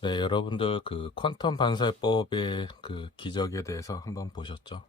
네, 여러분들 그 퀀텀 반사회법의 그 기적에 대해서 한번 보셨죠?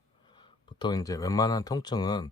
보통 이제 웬만한 통증은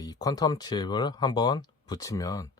이 퀀텀 칩을 한번 붙이면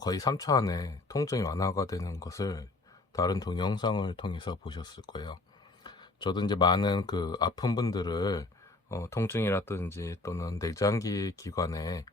거의 3초 안에 통증이 완화가 되는 것을 다른 동영상을 통해서 보셨을 거예요. 저도 이제 많은 그 아픈 분들을 통증이라든지 또는 내장기 기관에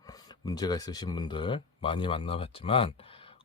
문제가 있으신 분들 많이 만나봤지만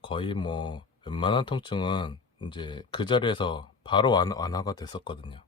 거의 뭐 웬만한 통증은 이제 그 자리에서 바로 완화가 됐었거든요.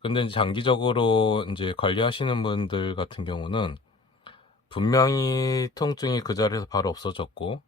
근데 이제 장기적으로 이제 관리하시는 분들 같은 경우는 분명히 통증이 그 자리에서 바로 없어졌고,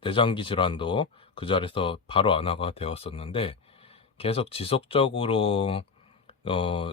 내장기 질환도 그 자리에서 바로 완화가 되었었는데, 계속 지속적으로, 어,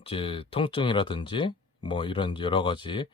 이제 통증이라든지, 뭐 이런 여러 가지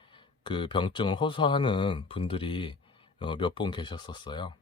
그 병증을 호소하는 분들이 몇 분 계셨었어요.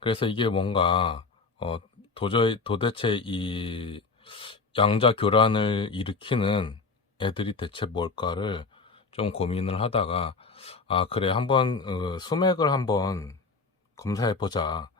그래서 이게 뭔가, 도대체 이 양자 교란을 일으키는 애들이 대체 뭘까를 좀 고민을 하다가, 아, 그래, 한번, 수맥을 한번 검사해 보자.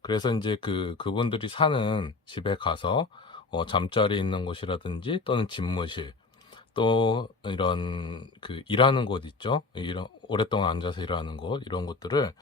그래서 이제 그분들이 사는 집에 가서, 잠자리 있는 곳이라든지 또는 집무실, 또 이런 일하는 곳 있죠? 이런, 오랫동안 앉아서 일하는 곳, 이런 곳들을,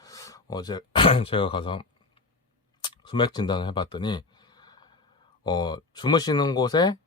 제가 가서 수맥 진단을 해봤더니, 주무시는 곳에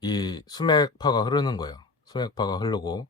이 수맥파가 흐르는 거예요. 수맥파가 흐르고,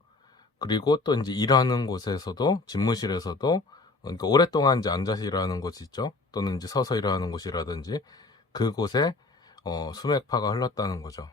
그리고 또 이제 일하는 곳에서도, 집무실에서도, 그러니까 오랫동안 이제 앉아서 일하는 곳 있죠? 또는 이제 서서 일하는 곳이라든지, 그곳에, 수맥파가 흘렀다는 거죠.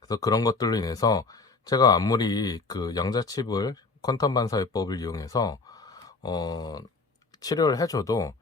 그래서 그런 것들로 인해서, 제가 아무리 그 양자칩을, 퀀텀 반사회법을 이용해서, 어, 치료를 해줘도,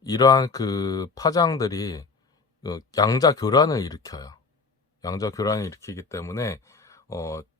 이러한 그 파장들이, 양자 교란을 일으켜요. 양자 교란을 일으키기 때문에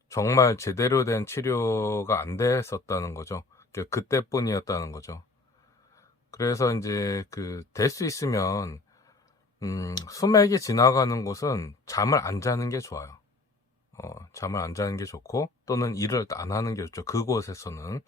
정말 제대로 된 치료가 안 됐었다는 거죠. 그때뿐이었다는 거죠. 그래서 이제 될 수 있으면 수맥이 지나가는 곳은 잠을 안 자는 게 좋아요. 잠을 안 자는 게 좋고 또는 일을 안 하는 게 좋죠. 그곳에서는.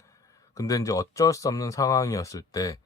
근데 이제 어쩔 수 없는 상황이었을 때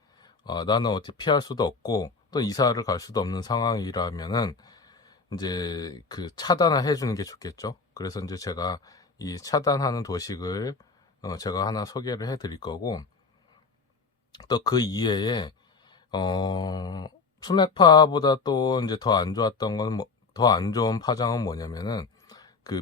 나는 어디 피할 수도 없고 또 이사를 갈 수도 없는 상황이라면은 이제 차단을 해주는 게 좋겠죠. 그래서 이제 제가 이 차단하는 도식을 제가 하나 소개를 해드릴 거고, 또 그 이외에 수맥파보다 또 이제 더 안 좋았던 건 더 안 좋은 파장은 뭐냐면은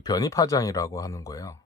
변이 파장이라고 하는 거예요.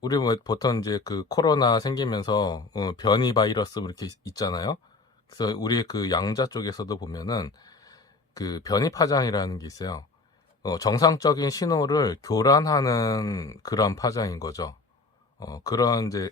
우리 뭐 보통 이제 코로나 생기면서 변이 바이러스 뭐 이렇게 있잖아요. 그래서 우리 양자 쪽에서도 보면은 변이 파장이라는 게 있어요. 정상적인 신호를 교란하는 그런 파장인 거죠. 그런 이제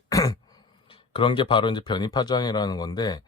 그런 게 바로 이제 변이 파장이라는 건데,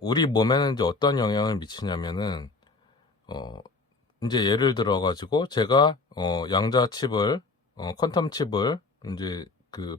우리 몸에는 이제 어떤 영향을 미치냐면은, 이제 예를 들어 가지고 제가 양자 칩을 퀀텀 칩을 이제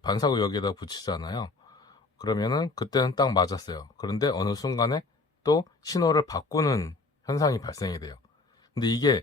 반사구 여기에다 붙이잖아요. 그러면은 그때는 딱 맞았어요. 그런데 어느 순간에 또 신호를 바꾸는 현상이 발생이 돼요. 근데 이게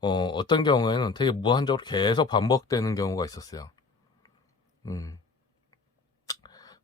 어떤 경우에는 되게 무한적으로 계속 반복되는 경우가 있었어요. 음.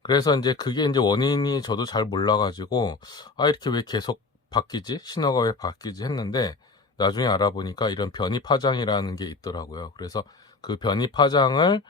그래서 이제 그게 이제 원인이 저도 잘 몰라가지고, 아, 이렇게 왜 계속 바뀌지? 신호가 왜 바뀌지? 했는데, 나중에 알아보니까 이런 변이 파장이라는 게 있더라고요. 그래서 그 변이 파장을,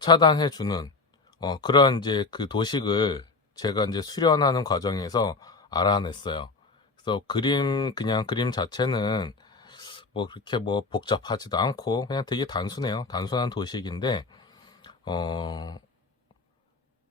차단해주는, 그런 이제 도식을 제가 이제 수련하는 과정에서 알아냈어요. 그래서 그냥 그림 자체는 뭐 그렇게 뭐 복잡하지도 않고 그냥 되게 단순해요. 단순한 도식인데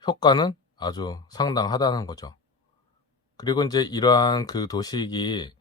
효과는 아주 상당하다는 거죠. 그리고 이제 이러한 도식이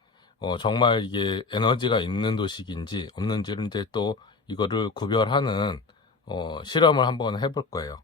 정말 이게 에너지가 있는 도식인지 없는지를 이제 또 이거를 구별하는 실험을 한번 해볼 거예요.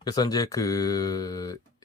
그래서 이제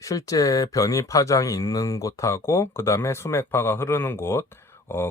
실제 변이 파장이 있는 곳하고 그 다음에 수맥파가 흐르는 곳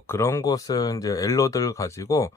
그런 곳을 이제 엘로드를 가지고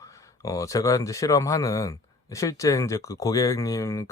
제가 이제 실험하는 실제 이제 고객님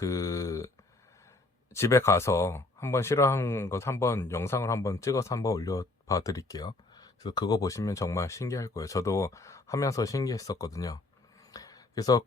집에 가서 한번 실험한 것 한번 영상을 한번 찍어서 한번 올려봐 드릴게요. 그래서 그거 보시면 정말 신기할 거예요. 저도 하면서 신기했었거든요. 그래서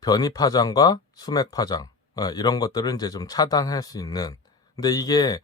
변이 파장과 수맥 파장 이런 것들을 이제 좀 차단할 수 있는. 근데 이게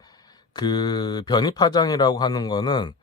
그 변이 파장이라고 하는 거는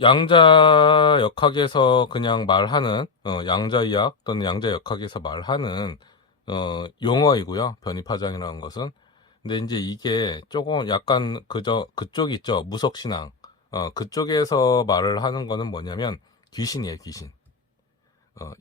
양자 역학에서 그냥 말하는 양자이학 또는 양자 역학에서 말하는 용어이고요. 변이 파장이라는 것은. 근데 이제 이게 조금 약간 그쪽 있죠. 무속신앙. 그쪽에서 말을 하는 거는 뭐냐면 귀신이에요, 귀신.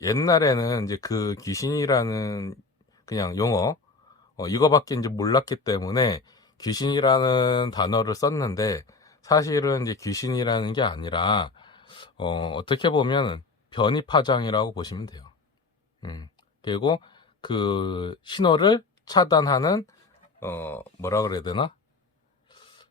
옛날에는 이제 그 귀신이라는 그냥 용어, 이거밖에 이제 몰랐기 때문에 귀신이라는 단어를 썼는데, 사실은 이제 귀신이라는 게 아니라, 어떻게 보면 변이 파장이라고 보시면 돼요. 그리고 그 신호를 차단하는, 뭐라 그래야 되나?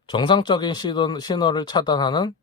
정상적인 신호를 차단하는,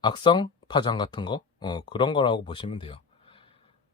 악성 파장 같은 거? 그런 거라고 보시면 돼요.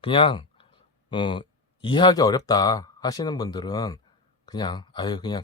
그냥, 이해하기 어렵다 하시는 분들은 그냥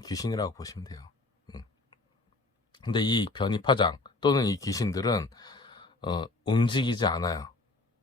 귀신이라고 보시면 돼요. 근데 이 변이 파장 또는 이 귀신들은 움직이지 않아요.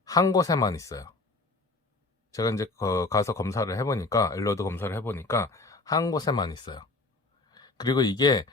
한 곳에만 있어요. 제가 이제 가서 검사를 해보니까, 엘로드 검사를 해보니까 한 곳에만 있어요. 그리고 이게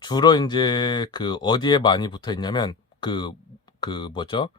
주로 이제 그 어디에 많이 붙어 있냐면 그 뭐죠?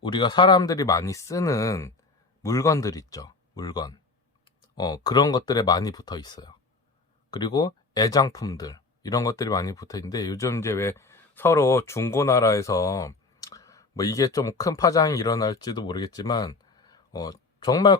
우리가 사람들이 많이 쓰는 물건들 있죠. 물건. 그런 것들에 많이 붙어 있어요. 그리고 애장품들, 이런 것들이 많이 붙어 있는데, 요즘 이제 왜 서로 중고나라에서 뭐 이게 좀 큰 파장이 일어날지도 모르겠지만, 정말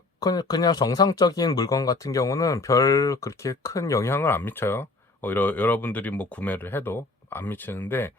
그냥 정상적인 물건 같은 경우는 별 그렇게 큰 영향을 안 미쳐요. 여러분들이 뭐 구매를 해도 안 미치는데,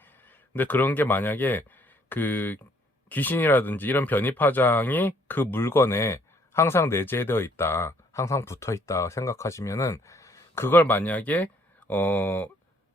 근데 그런 게 만약에 그 귀신이라든지 이런 변이 파장이 그 물건에 항상 내재되어 있다, 항상 붙어 있다 생각하시면은, 그걸 만약에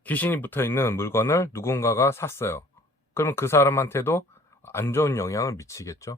귀신이 붙어 있는 물건을 누군가가 샀어요. 그러면 그 사람한테도 안 좋은 영향을 미치겠죠.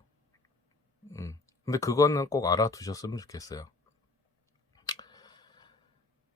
근데 그거는 꼭 알아두셨으면 좋겠어요.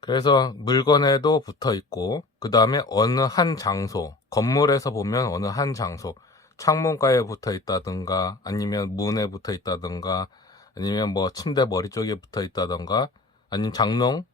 그래서 물건에도 붙어 있고, 그 다음에 어느 한 장소, 건물에서 보면 어느 한 장소, 창문가에 붙어 있다든가, 아니면 문에 붙어 있다든가, 아니면 뭐 침대 머리 쪽에 붙어 있다든가, 아니면 장롱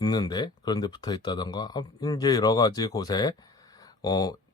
있는데 그런 데 붙어 있다든가, 이제 여러 가지 곳에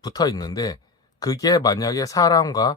붙어 있는데, 그게 만약에 사람과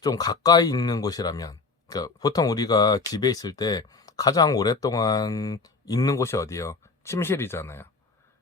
좀 가까이 있는 곳이라면, 그러니까 보통 우리가 집에 있을 때 가장 오랫동안 있는 곳이 어디예요? 침실이잖아요.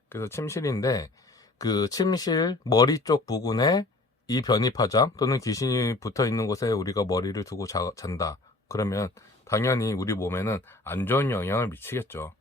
그래서 침실인데, 그 침실 머리 쪽 부분에 이 변이 파장 또는 귀신이 붙어 있는 곳에 우리가 머리를 두고 잔다. 그러면 당연히 우리 몸에는 안 좋은 영향을 미치겠죠.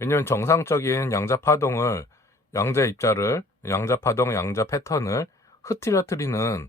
왜냐면 정상적인 양자 파동을, 양자 입자를, 양자 파동, 양자 패턴을 흐트러뜨리는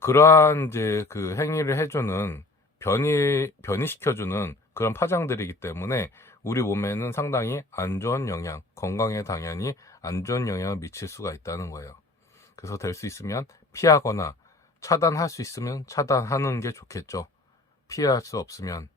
그러한 이제 그 행위를 해주는, 변이시켜주는 그런 파장들이기 때문에 우리 몸에는 상당히 안 좋은 영향, 건강에 당연히 안 좋은 영향을 미칠 수가 있다는 거예요. 그래서 될 수 있으면 피하거나, 차단할 수 있으면 차단하는 게 좋겠죠. 피할 수 없으면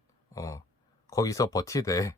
거기서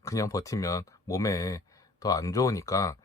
그냥 버티면 몸에 더 안 좋으니까,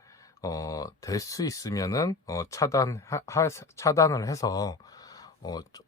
될 수 있으면은 차단을 해서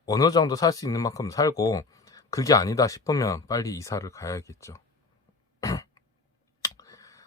어느 정도 살 수 있는 만큼 살고, 그게 아니다 싶으면 빨리 이사를 가야겠죠.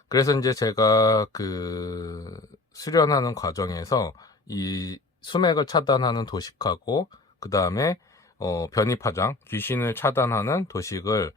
그래서 이제 제가 그 수련하는 과정에서 이 수맥을 차단하는 도식하고, 그 다음에 변이 파장, 귀신을 차단하는 도식을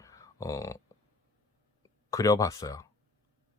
그려봤어요.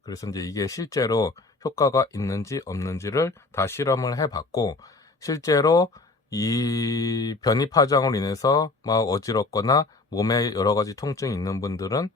그래서 이제 이게 실제로 효과가 있는지 없는지를 다 실험을 해봤고, 실제로 이 변이 파장으로 인해서 막 어지럽거나 몸에 여러 가지 통증이 있는 분들은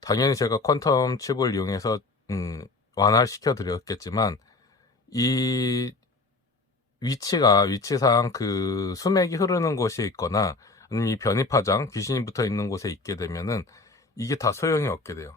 당연히 제가 퀀텀 칩을 이용해서 완화시켜 드렸겠지만, 이 위치상 그 수맥이 흐르는 곳에 있거나, 아니면 이 변이 파장, 귀신이 붙어 있는 곳에 있게 되면은 이게 다 소용이 없게 돼요.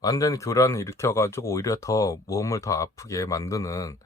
완전히 교란을 일으켜가지고 오히려 더 몸을 더 아프게 만드는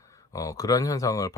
그런 현상을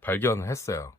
발견을 했어요.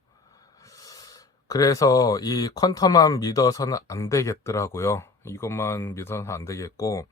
그래서 이 퀀텀만 믿어서는 안 되겠더라고요. 이것만 믿어서는 안 되겠고,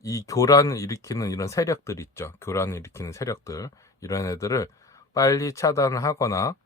이 교란을 일으키는 이런 세력들 있죠. 교란을 일으키는 세력들, 이런 애들을 빨리 차단을 하거나,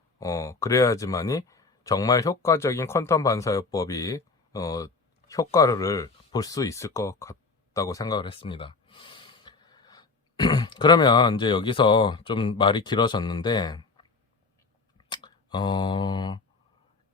그래야지만이 정말 효과적인 퀀텀 반사요법이 효과를 볼 수 있을 것 같다고 생각을 했습니다. 그러면 이제 여기서 좀 말이 길어졌는데,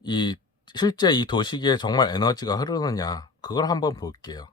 이 실제 이 도시기에 정말 에너지가 흐르느냐, 그걸 한번 볼게요.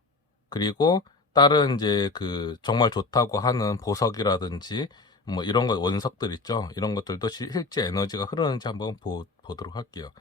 그리고 다른 이제 그 정말 좋다고 하는 보석이라든지 뭐 이런 것 원석들 있죠. 이런 것들도 실제 에너지가 흐르는지 한번 보도록 할게요.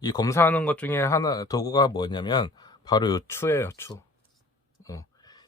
이 검사하는 것 중에 하나 도구가 뭐냐면 바로 요 추예요, 추.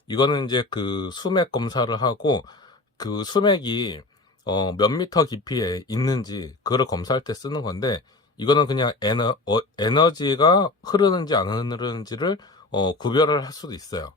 이거는 이제 그 수맥 검사를 하고 그 수맥이 몇 미터 깊이에 있는지 그거를 검사할 때 쓰는 건데, 이거는 그냥 에너지가 흐르는지 안 흐르는지를 구별을 할 수도 있어요.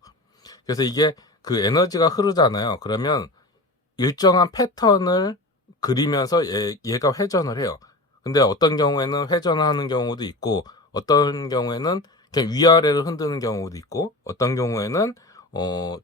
그래서 이게 그 에너지가 흐르잖아요. 그러면 일정한 패턴을 그리면서 얘가 회전을 해요. 근데 어떤 경우에는 회전을 하는 경우도 있고, 어떤 경우에는 그냥 위아래를 흔드는 경우도 있고, 어떤 경우에는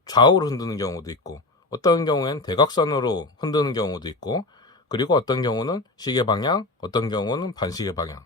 좌우로 흔드는 경우도 있고, 어떤 경우에는 대각선으로 흔드는 경우도 있고, 그리고 어떤 경우는 시계 방향, 어떤 경우는 반시계 방향.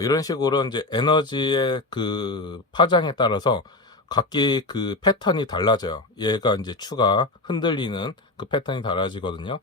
이런 식으로 이제 에너지의 그 파장에 따라서 각기 그 패턴이 달라져요. 얘가 이제 추가 흔들리는 그 패턴이 달라지거든요.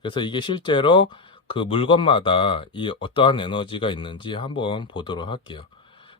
그래서 이게 실제로 그 물건마다 이 어떠한 에너지가 있는지 한번 보도록 할게요.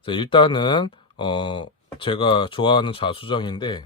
그래서 일단은 제가 좋아하는 자수정인데,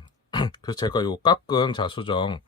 그래서 제가 요 깎은 자수정,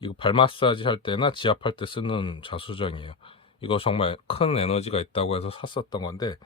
이거 발 마사지 할 때나 지압할 때 쓰는 자수정이에요. 이거 정말 큰 에너지가 있다고 해서 샀었던 건데,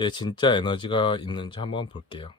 얘 진짜 에너지가 있는지 한번 볼게요.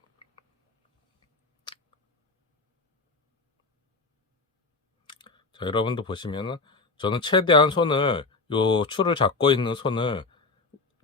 자, 여러분도 보시면은 저는 최대한 손을, 요 추를 잡고 있는 손을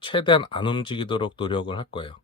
최대한 안 움직이도록 노력을 할 거예요.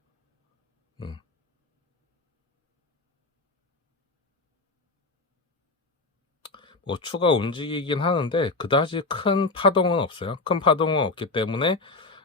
뭐 추가 움직이긴 하는데 그다지 큰 파동은 없어요. 큰 파동은 없기 때문에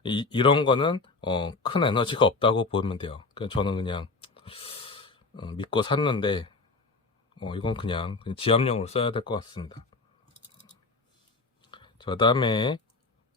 이런 거는 큰 에너지가 없다고 보면 돼요. 그냥 저는 그냥 믿고 샀는데 이건 그냥 지압용으로 써야 될 것 같습니다. 자, 그다음에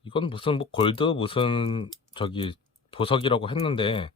이건 무슨 뭐 골드 무슨 저기 보석이라고 했는데,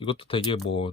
이것도 되게 뭐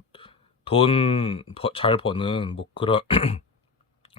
돈 잘 버는 뭐 그런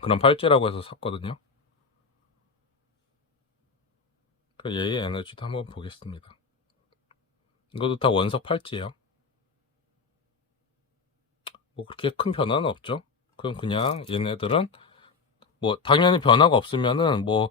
그런 팔찌라고 해서 샀거든요. 그 얘의 에너지도 한번 보겠습니다. 이것도 다 원석 팔찌예요. 뭐 그렇게 큰 변화는 없죠. 그럼 그냥 얘네들은 뭐 당연히 변화가 없으면은 뭐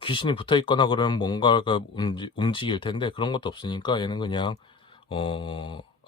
귀신이 붙어 있거나 그러면 뭔가가 움직일 텐데, 그런 것도 없으니까 얘는 그냥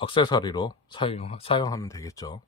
액세서리로 사용하면 되겠죠.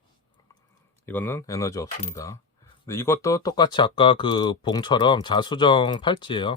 이거는 에너지 없습니다. 근데 이것도 똑같이 아까 그 봉처럼 자수정 팔찌예요.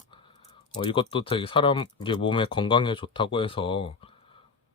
이것도 되게 사람 이게 몸에 건강에 좋다고 해서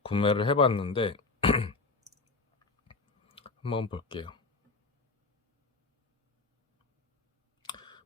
구매를 해봤는데 한번 볼게요.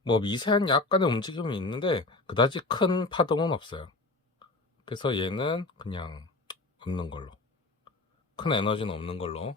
뭐 미세한 약간의 움직임이 있는데 그다지 큰 파동은 없어요. 그래서 얘는 그냥 없는 걸로, 큰 에너지는 없는 걸로.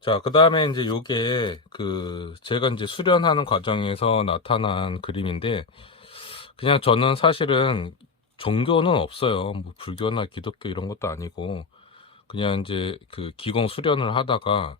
자, 그 다음에 이제 요게 그 제가 이제 수련하는 과정에서 나타난 그림인데, 그냥 저는 사실은 종교는 없어요. 뭐 불교나 기독교 이런 것도 아니고, 그냥 이제 그 기공 수련을 하다가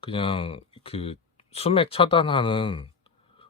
그냥 그 수맥 차단하는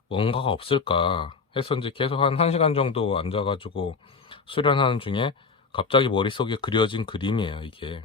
뭔가가 없을까 해서 이제 계속 한 1시간 정도 앉아가지고 수련하는 중에 갑자기 머릿속에 그려진 그림이에요, 이게.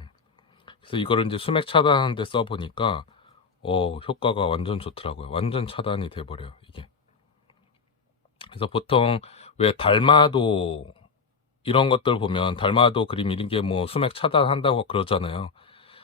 그래서 이거를 이제 수맥 차단하는데 써보니까 효과가 완전 좋더라고요. 완전 차단이 돼버려요, 이게. 그래서 보통 왜 달마도 이런 것들 보면 달마도 그림 이런 게 뭐 수맥 차단한다고 그러잖아요.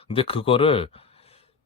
근데 그거를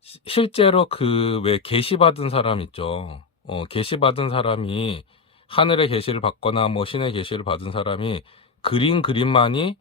실제로 그 왜 계시 받은 사람 있죠. 계시 받은 사람이 하늘의 계시를 받거나 뭐 신의 계시를 받은 사람이 그린 그림만이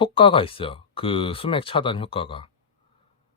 효과가 있어요. 그 수맥 차단 효과가.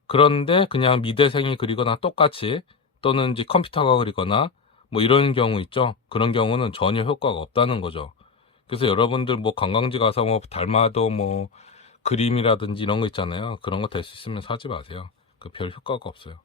그런데 그냥 미대생이 그리거나 똑같이, 또는 이제 컴퓨터가 그리거나 뭐 이런 경우 있죠. 그런 경우는 전혀 효과가 없다는 거죠. 그래서 여러분들 뭐 관광지 가서 뭐 달마도 뭐 그림이라든지 이런 거 있잖아요. 그런 거 될 수 있으면 사지 마세요. 그 별 효과가 없어요.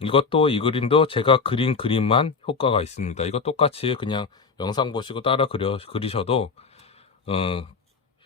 이것도, 이 그림도 제가 그린 그림만 효과가 있습니다. 이거 똑같이 그냥 영상 보시고 따라 그리셔도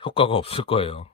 효과가 없을 거예요.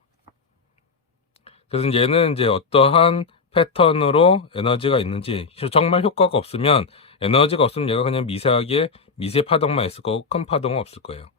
그래서 얘는 이제 어떠한 패턴으로 에너지가 있는지, 정말 효과가 없으면 에너지가 없으면 얘가 그냥 미세하게 미세 파동만 있을 거고 큰 파동은 없을 거예요.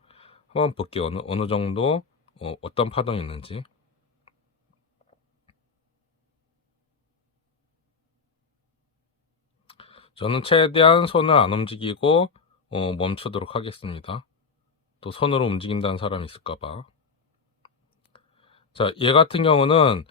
한번 볼게요. 어느 정도 어떤 파동이 있는지. 저는 최대한 손을 안 움직이고 멈추도록 하겠습니다. 또 손으로 움직인다는 사람이 있을까봐. 자, 얘 같은 경우는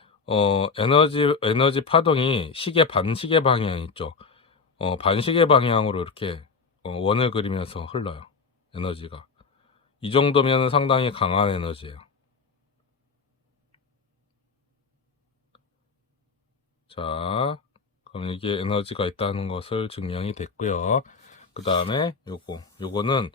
에너지 파동이 반시계 방향 있죠. 반시계 방향으로 이렇게 원을 그리면서 흘러요. 에너지가. 이 정도면 상당히 강한 에너지예요. 자, 그럼 이게 에너지가 있다는 것을 증명이 됐고요. 그 다음에 요거는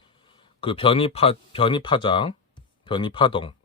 그 변이파동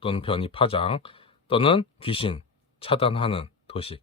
또는 변이파장 또는 귀신 차단하는 도식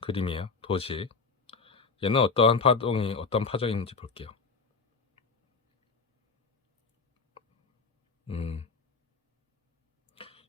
그림이에요. 도식. 얘는 어떤 파장인지 볼게요.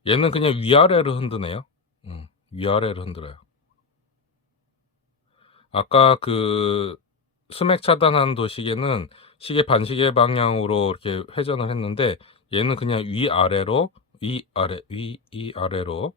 얘는 그냥 위아래로 흔드네요. 위아래로 흔들어요. 아까 그 수맥 차단하는 도식에는 시계 반시계 방향으로 이렇게 회전을 했는데 얘는 그냥 위아래로 위아래로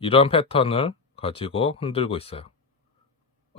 이런 패턴을 가지고 흔들고 있어요.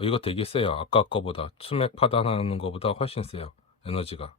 이거 되게 세요. 아까 거보다 수맥 파단하는 거보다 훨씬 세요. 에너지가.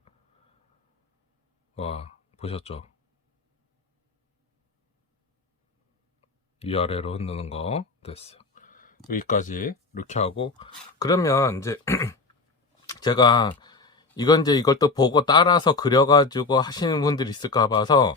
와, 보셨죠? 위아래로 흔드는 거 됐어요. 여기까지 이렇게 하고, 그러면 이제 제가 이걸 또 보고 따라서 그려가지고 하시는 분들이 있을까 봐서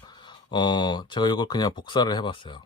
제가 이걸 그냥 복사를 해봤어요.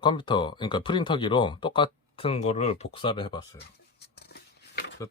그러니까 프린터기로 똑같은 거를 복사를 해봤어요.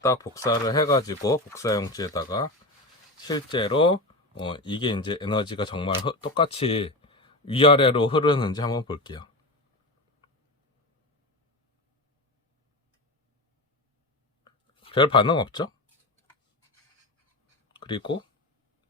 딱 복사를 해가지고 복사용지에다가 실제로 이게 이제 에너지가 정말 똑같이 위아래로 흐르는지 한번 볼게요. 별 반응 없죠? 그리고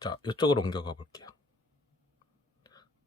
자, 이쪽으로 옮겨가 볼게요.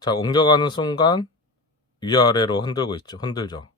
자, 옮겨가는 순간 위아래로 흔들죠.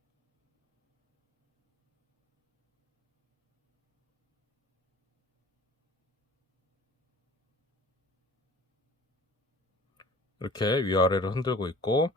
이렇게 위아래로 흔들고 있고,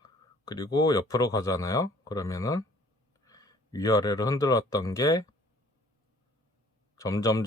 그리고 옆으로 가잖아요. 그러면은 위아래로 흔들었던 게 점점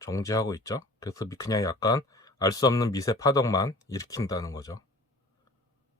정지하고 있죠. 그래서 그냥 약간 알 수 없는 미세 파동만 일으킨다는 거죠.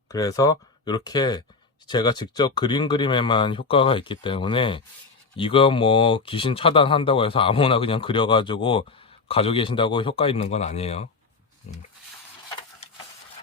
그래서 이렇게 제가 직접 그림에만 효과가 있기 때문에 이거 뭐 귀신 차단한다고 해서 아무나 그냥 그려가지고 가지고 계신다고 효과 있는 건 아니에요.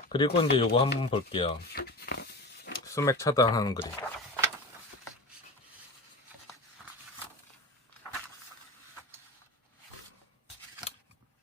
그리고 이제 요거 한번 볼게요. 수맥 차단하는 그림.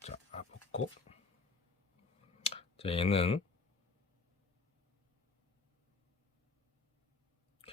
자, 붙고. 자, 얘는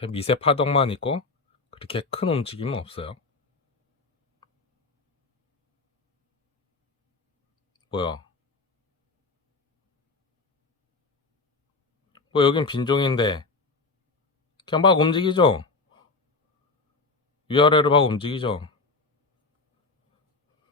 미세 파동만 있고 그렇게 큰 움직임은 없어요. 뭐야? 뭐 여긴 빈종인데 그냥 막 움직이죠? 위아래로 막 움직이죠?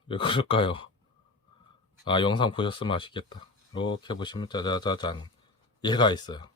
왜 그럴까요? 아, 영상 보셨으면 아시겠다. 이렇게 보시면 짜자자잔 얘가 있어요.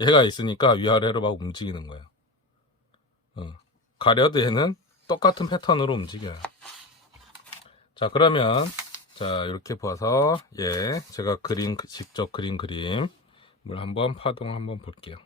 얘가 있으니까 위아래로 막 움직이는 거예요. 가려도 얘는 똑같은 패턴으로 움직여요. 자, 그러면 자, 이렇게 봐서 제가 직접 그린 그림을 한번 파동 한번 볼게요.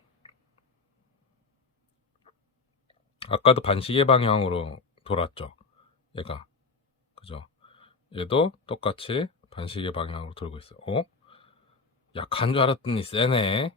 아까도 반시계 방향으로 돌았죠. 얘가. 그죠? 얘도 똑같이 반시계 방향으로 돌고 있어요. 약한 줄 알았더니 세네.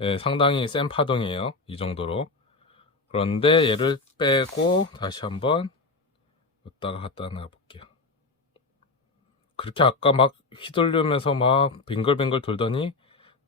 예, 상당히 센 파동이에요. 이 정도로. 그런데 얘를 빼고 다시 한번 여기다가 갖다 놔볼게요. 그렇게 아까 막 휘둘르면서 막 빙글빙글 돌더니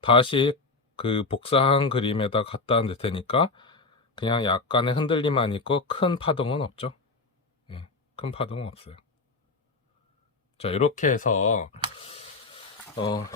다시 그 복사한 그림에다 갖다 낼 테니까 그냥 약간의 흔들림만 있고 큰 파동은 없죠. 예, 큰 파동은 없어요. 자, 이렇게 해서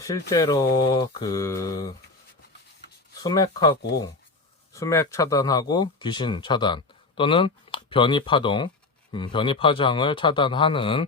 실제로 그 수맥하고 수맥 차단하고 귀신 차단 또는 변이 파동, 변이 파장을 차단하는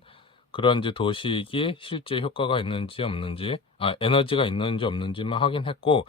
그런 이제 도식이 실제 효과가 있는지 없는지, 에너지가 있는지 없는지만 확인했고,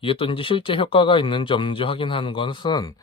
이게 또 이제 실제 효과가 있는지 없는지 확인하는 것은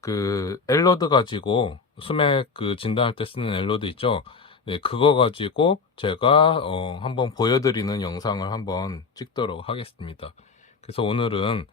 그 엘로드 가지고 수맥 그 진단할 때 쓰는 엘로드 있죠. 네, 그거 가지고 제가 한번 보여드리는 영상을 한번 찍도록 하겠습니다. 그래서 오늘은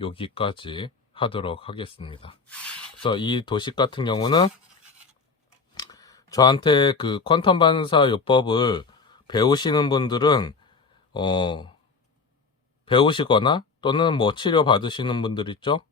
여기까지 하도록 하겠습니다. 그래서 이 도식 같은 경우는 저한테 그 퀀텀 반사 요법을 배우시는 분들은 배우시거나 또는 뭐 치료 받으시는 분들 있죠.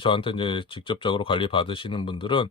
저한테 이제 직접적으로 관리 받으시는 분들은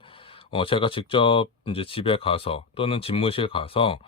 제가 직접 이제 집에 가서 또는 집무실 가서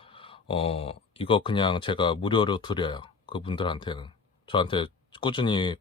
이거 그냥 제가 무료로 드려요. 그분들한테는. 저한테 꾸준히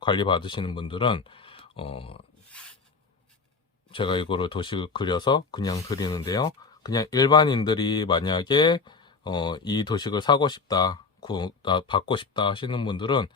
관리 받으시는 분들은 제가 이거를 도식을 그려서 그냥 드리는데요. 그냥 일반인들이 만약에 이 도식을 사고 싶다, 받고 싶다 하시는 분들은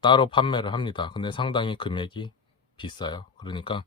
따로 판매를 합니다. 근데 상당히 금액이 비싸요. 그러니까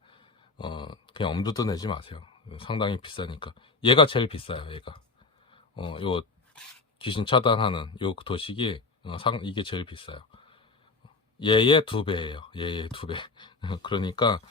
그냥 엄두도 내지 마세요. 상당히 비싸니까. 얘가 제일 비싸요. 얘가 요 귀신 차단하는 요 도식이 이게 제일 비싸요. 얘의 2배예요. 얘의 2배. 그러니까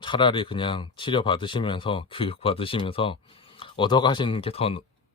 차라리 그냥 치료 받으시면서 교육 받으시면서 얻어가시는 게 더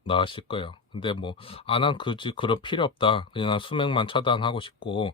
나으실 거예요. 근데 뭐 난 굳이 그럴 필요 없다. 그냥 난 수맥만 차단하고 싶고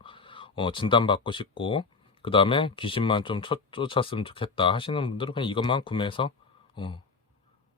진단 받고 싶고 그 다음에 귀신만 좀 쫓았으면 좋겠다 하시는 분들은 그냥 이것만 구매해서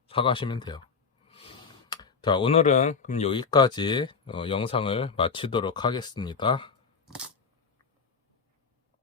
사가시면 돼요. 자, 오늘은 그럼 여기까지 영상을 마치도록 하겠습니다.